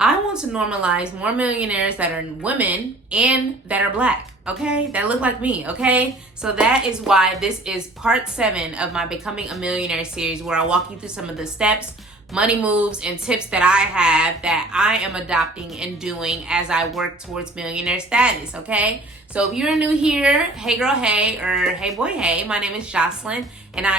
I want to normalize more millionaires that are women and that are black, okay? That look like me, okay? So that is why this is part 7 of my Becoming a Millionaire series, where I walk you through some of the steps, money moves, and tips that I have that I am adopting and doing as I work towards millionaire status, okay? So if you're new here, hey girl, hey, or hey boy, hey, my name is Jocelyn, and I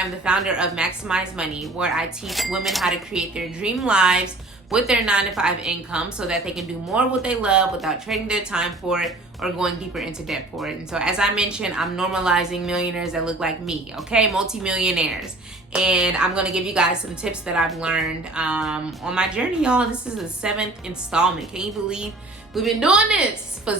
am the founder of Maximize Money, where I teach women how to create their dream lives with their 9-to-5 income so that they can do more of what they love without trading their time for it or going deeper into debt for it. And so as I mentioned, I'm normalizing millionaires that look like me, okay? Multi-millionaires. And I'm gonna give you guys some tips that I've learned on my journey, y'all. This is the 7th installment. Can you believe we've been doing this for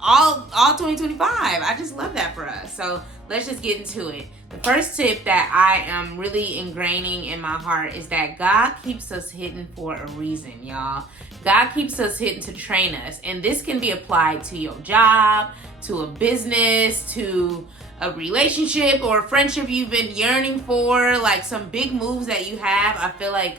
all 2025? I just love that for us. So let's just get into it. The first tip that I am really ingraining in my heart is that God keeps us hidden for a reason, y'all. God keeps us hidden to train us. And this can be applied to your job, to a business, to a relationship or a friendship you've been yearning for, like some big moves that you have. I feel like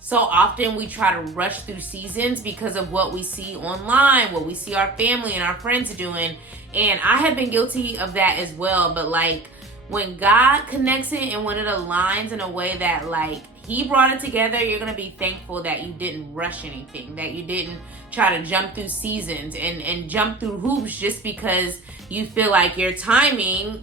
so often we try to rush through seasons because of what we see online, what we see our family and our friends doing. And I have been guilty of that as well. But like, when God connects it and when it aligns in a way that like He brought it together, you're going to be thankful that you didn't rush anything, that you didn't try to jump through seasons and jump through hoops just because you feel like your timing,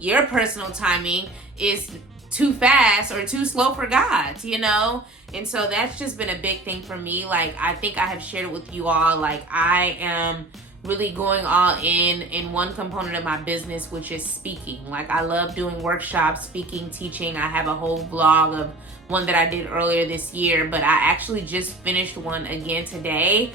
your personal timing is too fast or too slow for God's, you know? And so that's just been a big thing for me. Like, I think I have shared it with you all. Like, I am really going all in one component of my business, which is speaking. Like, I love doing workshops, speaking, teaching. I have a whole vlog of one that I did earlier this year, but I actually just finished one again today.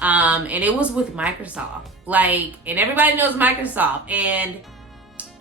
And it was with Microsoft. Like, and everybody knows Microsoft. And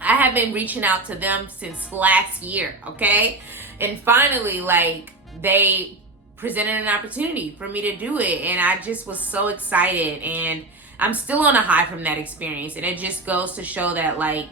I have been reaching out to them since last year, okay? And finally, like, they presented an opportunity for me to do it. And I just was so excited. And I'm still on a high from that experience. And it just goes to show that, like,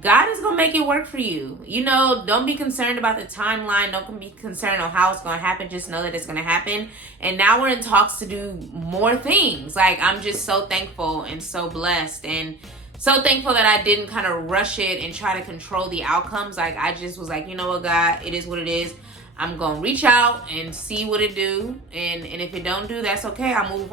God is going to make it work for you. You know, don't be concerned about the timeline. Don't be concerned on how it's going to happen. Just know that it's going to happen. And now we're in talks to do more things. Like, I'm just so thankful and so blessed. And so thankful that I didn't kind of rush it and try to control the outcomes. Like, I just was like, you know what, God, it is what it is. I'm going to reach out and see what it do. And if it don't do, that's okay. I move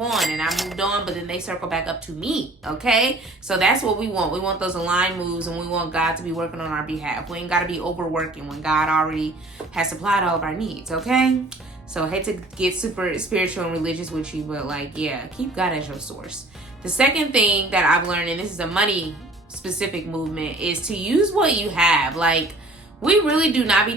on. And I moved on, but then they circle back up to me, okay? So that's what we want. We want those aligned moves, and we want God to be working on our behalf. We ain't got to be overworking when God already has supplied all of our needs, okay? So I hate to get super spiritual and religious with you, but like, yeah, keep God as your source. The second thing that I've learned, and this is a money-specific movement, is to use what you have. Like, we really do not be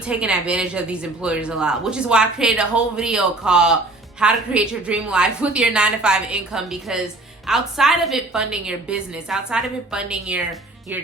taking advantage of these employers a lot, which is why I created a whole video called How to Create Your Dream Life with Your 9-to-5 Income, because outside of it funding your business, outside of it funding your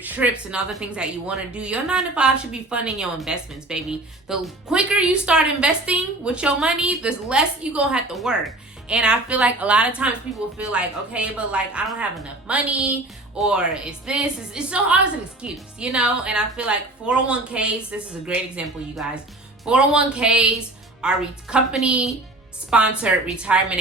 trips and all the things that you want to do, your 9-to-5 should be funding your investments, baby. The quicker you start investing with your money, the less you gonna have to work. And I feel like a lot of times people feel like, okay, but like, I don't have enough money, or it's this, it's so always an excuse, you know? And I feel like 401ks, this is a great example, you guys. 401ks are company-sponsored retirement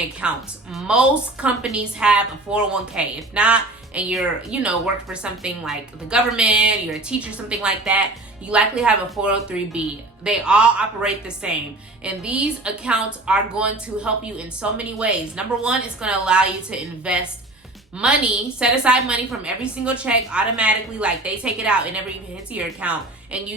accounts. Most companies have a 401k. If not, and you're, you know, work for something like the government, you're a teacher, something like that, you likely have a 403b. They all operate the same. And these accounts are going to help you in so many ways. Number one, it's going to allow you to invest money, set aside money from every single check automatically, like they take it out and never even hits your account. And you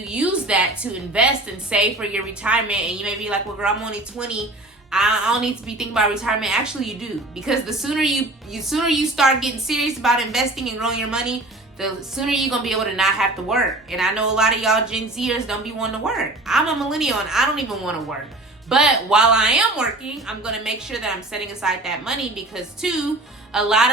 use that to invest and save for your retirement. And you may be like, well, girl, I'm only 20. I don't need to be thinking about retirement. Actually, you do. Because the sooner you start getting serious about investing and growing your money, the sooner you're going to be able to not have to work. And I know a lot of y'all Gen Zers don't be wanting to work. I'm a millennial and I don't even want to work. But while I am working, I'm going to make sure that I'm setting aside that money because, two, a lot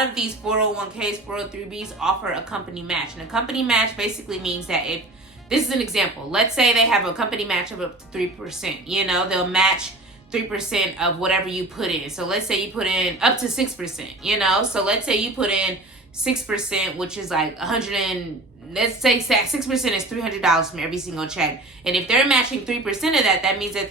of these 401ks, 403bs offer a company match. And a company match basically means that if, this is an example, let's say they have a company match of up to 3%. You know, they'll match 3% of whatever you put in. So let's say you put in up to 6%, you know? So let's say you put in 6%, which is like let's say 6% is $300 from every single check. And if they're matching 3% of that, that means that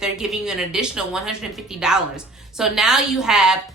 they're giving you an additional $150. So now you have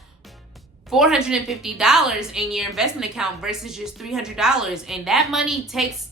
$450 in your investment account versus just $300. And that money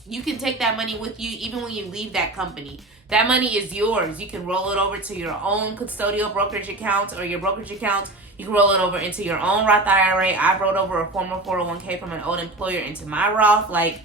you can take that money with you even when you leave that company. That money is yours. You can roll it over to your own custodial brokerage accounts or your brokerage accounts. You can roll it over into your own Roth IRA. I rolled over a former 401k from an old employer into my Roth. Like,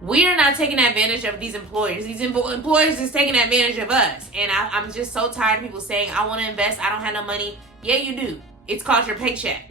we are not taking advantage of these employers. These employers is taking advantage of us. And I'm just so tired of people saying, I want to invest. I don't have no money. Yeah, you do. It's called your paycheck.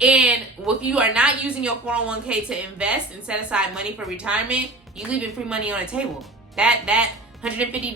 And if you are not using your 401k to invest and set aside money for retirement, you leaving free money on the table. That $150,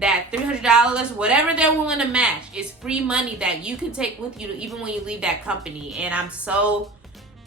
that $300, whatever they're willing to match is free money that you can take with you even when you leave that company. And I'm so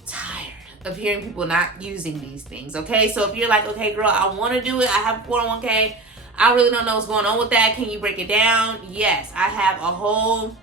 tired of hearing people not using these things, okay? So if you're like, okay, girl, I want to do it. I have a 401k. I really don't know what's going on with that. Can you break it down? Yes, I have a whole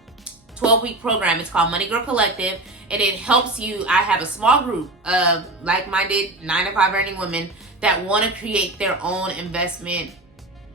12-week program. It's called Money Girl Collective, and it helps you. I have a small group of like-minded 9-to-5 earning women that want to create their own investment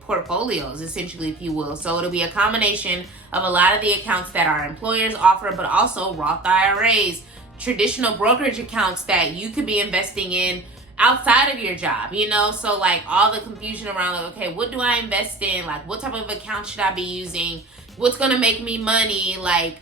portfolios, essentially, if you will. So it'll be a combination of a lot of the accounts that our employers offer, but also Roth IRAs, traditional brokerage accounts that you could be investing in outside of your job, you know? So like all the confusion around like, okay, what do I invest in? Like, what type of account should I be using? What's going to make me money? Like,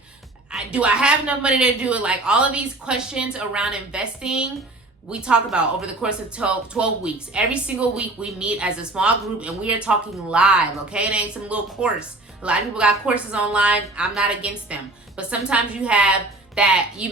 do I have enough money to do it? Like all of these questions around investing, we talk about over the course of 12 weeks. Every single week we meet as a small group and we are talking live, okay? It ain't some little course. A lot of people got courses online. I'm not against them. But sometimes you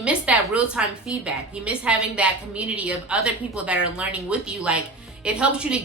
miss that real-time feedback. You miss having that community of other people that are learning with you. Like, it helps you to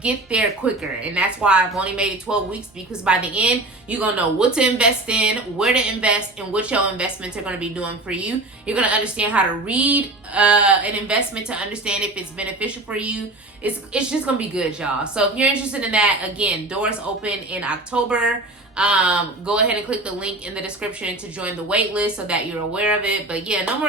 get there quicker. And that's why I've only made it 12 weeks, because by the end, you're going to know what to invest in, where to invest, and what your investments are going to be doing for you. You're going to understand how to read an investment to understand if it's beneficial for you. It's just going to be good, y'all. So if you're interested in that, again, doors open in October. Go ahead and click the link in the description to join the wait list so that you're aware of it. But yeah, no more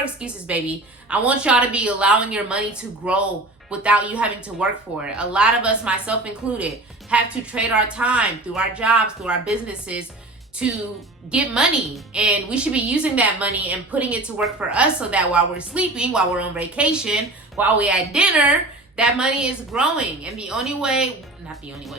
excuses, baby. I want y'all to be allowing your money to grow without you having to work for it. A lot of us, myself included, have to trade our time through our jobs, through our businesses to get money. And we should be using that money and putting it to work for us so that while we're sleeping, while we're on vacation, while we're at dinner, that money is growing. And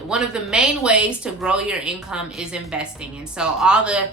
one of the main ways to grow your income is investing. And so I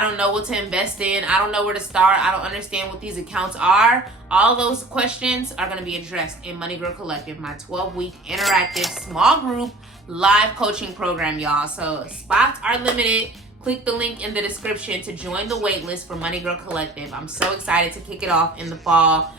don't know what to invest in. I don't know where to start. I don't understand what these accounts are. All those questions are going to be addressed in Money Girl Collective, my 12-week interactive small group live coaching program, y'all. So spots are limited. Click the link in the description to join the wait list for Money Girl Collective. I'm so excited to kick it off in the fall.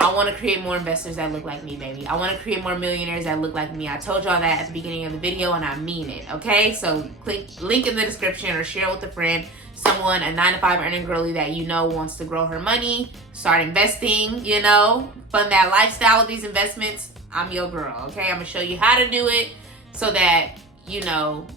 I want to create more investors that look like me, baby. I want to create more millionaires that look like me. I told y'all that at the beginning of the video, and I mean it, okay? So click link in the description or share with a friend, someone, a 9-to-5 earning girly that you know wants to grow her money, start investing, fund that lifestyle with these investments. I'm your girl, okay? I'm going to show you how to do it so that you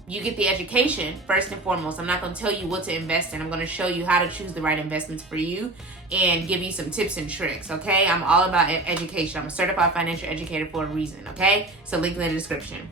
get the education first and foremost. I'm not going to tell you what to invest in. I'm going to show you how to choose the right investments for you and give you some tips and tricks, okay? I'm all about education. I'm a certified financial educator for a reason, okay? So link in the description.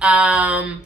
That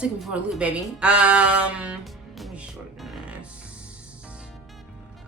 took me for a loop, baby. Let me shorten this.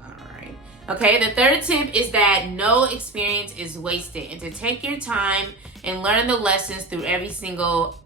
All right. Okay, the third tip is that no experience is wasted, and to take your time and learn the lessons through every single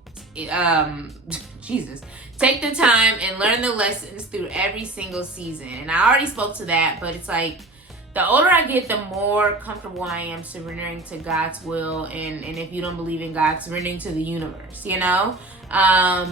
Take the time and learn the lessons through every single season. And I already spoke to that, but it's like the older I get, the more comfortable I am surrendering to God's will. And if you don't believe in God, surrendering to the universe,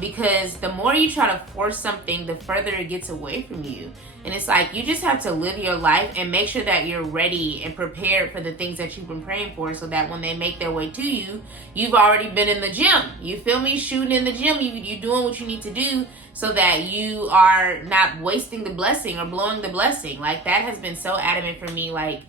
because the more you try to force something, the further it gets away from you. And it's like you just have to live your life and make sure that you're ready and prepared for the things that you've been praying for, so that when they make their way to you, you've already been in the gym. You feel me? Shooting in the gym. You doing what you need to do so that you are not wasting the blessing or blowing the blessing. Like, that has been so adamant for me. Like,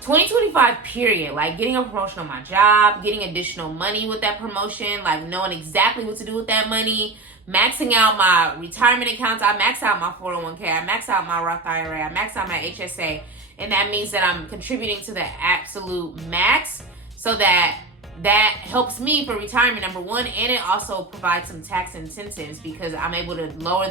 2025 period, like getting a promotion on my job, getting additional money with that promotion, like knowing exactly what to do with that money, maxing out my retirement accounts. I max out my 401k, I max out my Roth IRA, I max out my HSA, and that means that I'm contributing to the absolute max so that that helps me for retirement, number one, and it also provides some tax incentives because I'm able to lower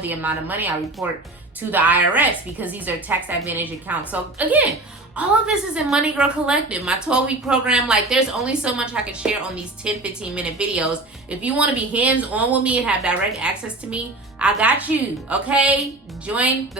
the amount of money I report to the IRS because these are tax advantage accounts. So again, all of this is in Money Girl Collective, my 12-week program. Like, there's only so much I can share on these 10, 15-minute videos. If you want to be hands-on with me and have direct access to me, I got you, okay? Join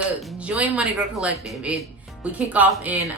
Money Girl Collective. We kick off in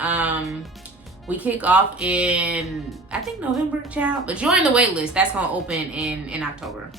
I think November, child. But join the wait list. That's gonna open in October.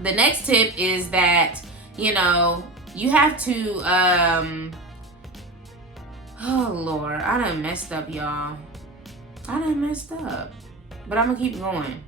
The next tip is that, you know, you have to oh Lord, I done messed up, y'all. I done messed up. But I'm gonna keep going.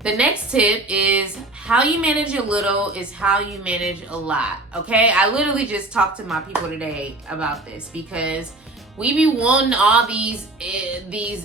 The next tip is how you manage a little is how you manage a lot. Okay? I literally just talked to my people today about this because we be wanting all these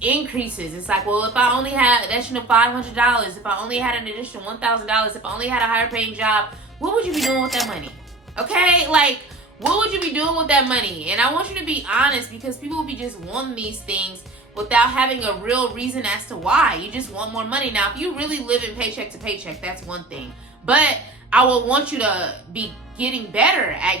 increases. It's like, well, if I only had an additional $500, if I only had an additional $1,000, if I only had a higher paying job, what would you be doing with that money? Okay? Like, what would you be doing with that money? And I want you to be honest because people will be just wanting these things without having a real reason as to why. You just want more money. Now, if you really live in paycheck to paycheck, that's one thing. But I would want you to be getting better at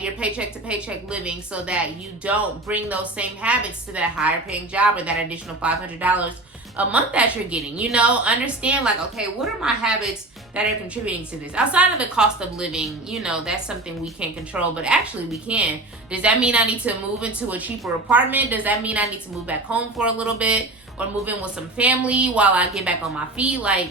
your paycheck to paycheck living so that you don't bring those same habits to that higher paying job or that additional $500 a month that you're getting. You know, understand like, okay, what are my habits that are contributing to this? Outside of the cost of living, you know, that's something we can't control, but actually we can. Does that mean I need to move into a cheaper apartment? Does that mean I need to move back home for a little bit or move in with some family while I get back on my feet? Like,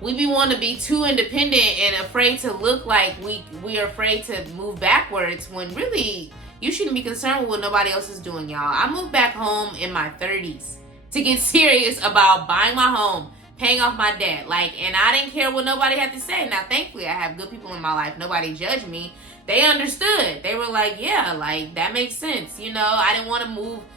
we be wanting to be too independent and afraid to look like we are afraid to move backwards when really you shouldn't be concerned with what nobody else is doing, y'all. I moved back home in my 30s to get serious about buying my home, paying off my debt. Like, and I didn't care what nobody had to say. Now, thankfully, I have good people in my life. Nobody judged me. They understood. They were like, yeah, like, that makes sense. You know, I didn't want to move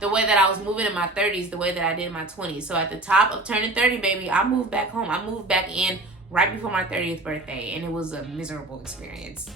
the way that I was moving in my 30s, the way that I did in my 20s. So at the top of turning 30, baby, I moved back home. I moved back in right before my 30th birthday, and it was a miserable experience.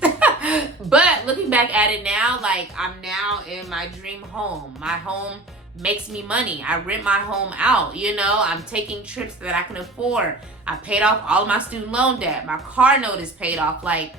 But looking back at it now, like, I'm now in my dream home. My home makes me money. I rent my home out, you know. I'm taking trips that I can afford. I paid off all of my student loan debt. My car note is paid off. Like,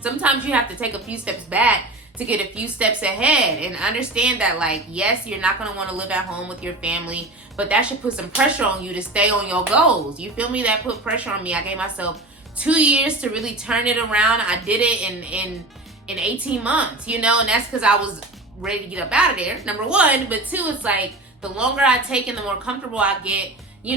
sometimes you have to take a few steps back to get a few steps ahead and understand that, like, yes, you're not going to want to live at home with your family, but that should put some pressure on you to stay on your goals. You feel me? That put pressure on me. I gave myself 2 years to really turn it around. I did it in 18 months, you know, and that's because I was ready to get up out of there, number one. But two, it's like the longer I take and the more comfortable I get, you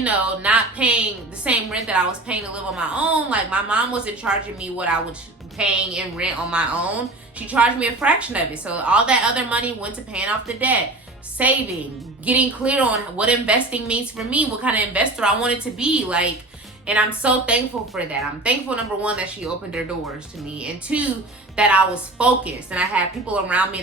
know, not paying the same rent that I was paying to live on my own. Like, my mom wasn't charging me what I was paying in rent on my own. She charged me a fraction of it. So all that other money went to paying off the debt, saving, getting clear on what investing means for me, what kind of investor I wanted to be. Like, and I'm so thankful for that. I'm thankful, number one, that she opened her doors to me, and two, that I was focused and I had people around me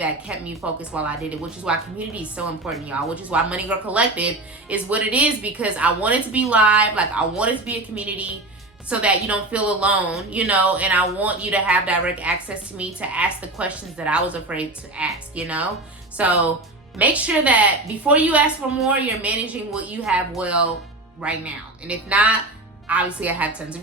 that kept me focused while I did it, which is why community is so important, y'all, which is why Money Girl Collective is what it is, because I wanted to be live. Like, I wanted to be a community so that you don't feel alone, you know, and I want you to have direct access to me to ask the questions that I was afraid to ask, you know. So make sure that before you ask for more, you're managing what you have well right now. And if not, obviously I have tons of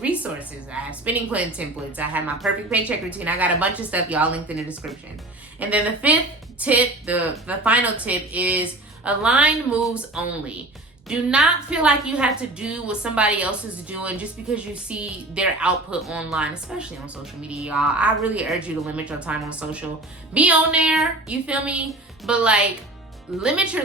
resources. I have spending plan templates. I have my perfect paycheck routine. I got a bunch of stuff, y'all, linked in the description. And then the fifth tip, the final tip is align moves only. Do not feel like you have to do what somebody else is doing just because you see their output online, especially on social media, y'all. I really urge you to limit your time on social. Be on there, you feel me? But, like, limit your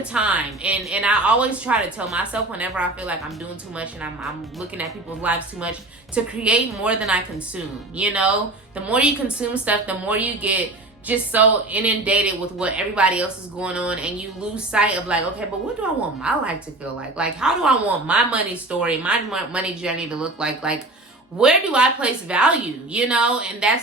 time. And I always try to tell myself whenever I feel like I'm doing too much and I'm looking at people's lives too much, to create more than I consume, you know? The more you consume stuff, the more you get just so inundated with what everybody else is going on, and you lose sight of, like, okay, but what do I want my life to feel like? Like, how do I want my money story, my money journey to look like? Like, where do I place value, you know? And that's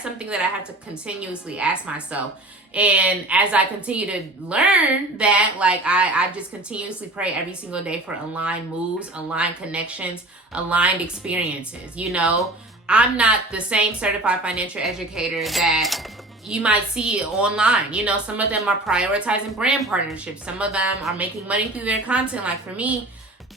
something that I have to continuously ask myself. And as I continue to learn that, like, I just continuously pray every single day for aligned moves, aligned connections, aligned experiences, you know? I'm not the same certified financial educator that you might see online. You know, some of them are prioritizing brand partnerships. Some of them are making money through their content. Like, for me,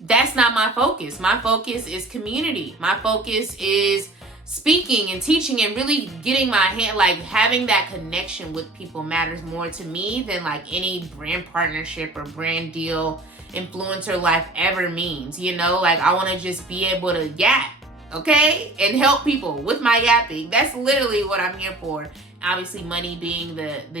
that's not my focus. My focus is community. My focus is speaking and teaching and really getting my hand, like having that connection with people matters more to me than like any brand partnership or brand deal, influencer life ever means. You know, like I want to just be able to yap, okay, and help people with my yapping. That's literally what I'm here for. Obviously money being the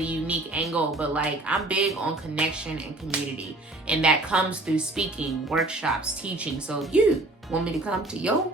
unique angle, but like I'm big on connection and community, and that comes through speaking, workshops, teaching. So if you want me to come to your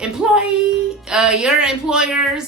employer's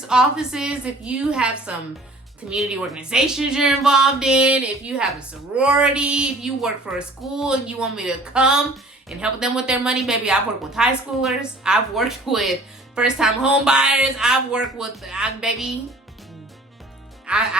offices, if you have some community organizations you're involved in, if you have a sorority, if you work for a school and you want me to come and help them with their money, baby, I've worked with high schoolers, I've worked with first-time home buyers, I've worked with, I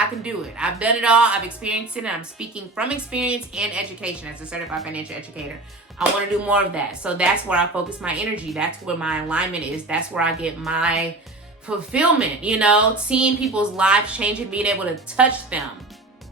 can do it. I've done it all. I've experienced it, and I'm speaking from experience and education as a certified financial educator. I want to do more of that. So that's where I focus my energy. That's where my alignment is. That's where I get my fulfillment, you know, seeing people's lives change and being able to touch them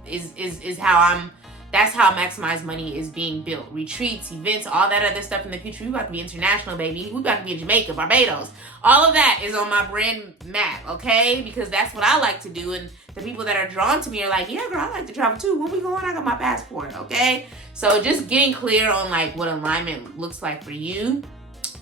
is how that's how Maximize Money is being built. Retreats, events, all that other stuff in the future. We about to be international, baby. We about to be in Jamaica, Barbados. All of that is on my brand map, okay? Because that's what I like to do. And the people that are drawn to me are like, yeah, girl, I like to travel too. When we going? I got my passport, okay? So just getting clear on like what alignment looks like for you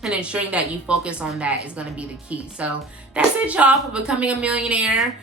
and ensuring that you focus on that is going to be the key. So that's it, y'all, for Becoming a Millionaire.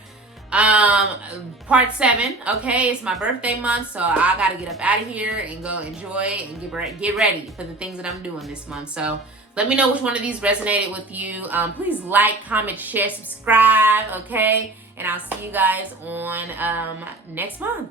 Part 7, okay? It's my birthday month, so I gotta get up out of here and go enjoy and get ready for the things that I'm doing this month. So let me know which one of these resonated with you. Please like, comment, share, subscribe, okay? And I'll see you guys on next month.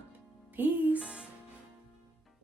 Peace.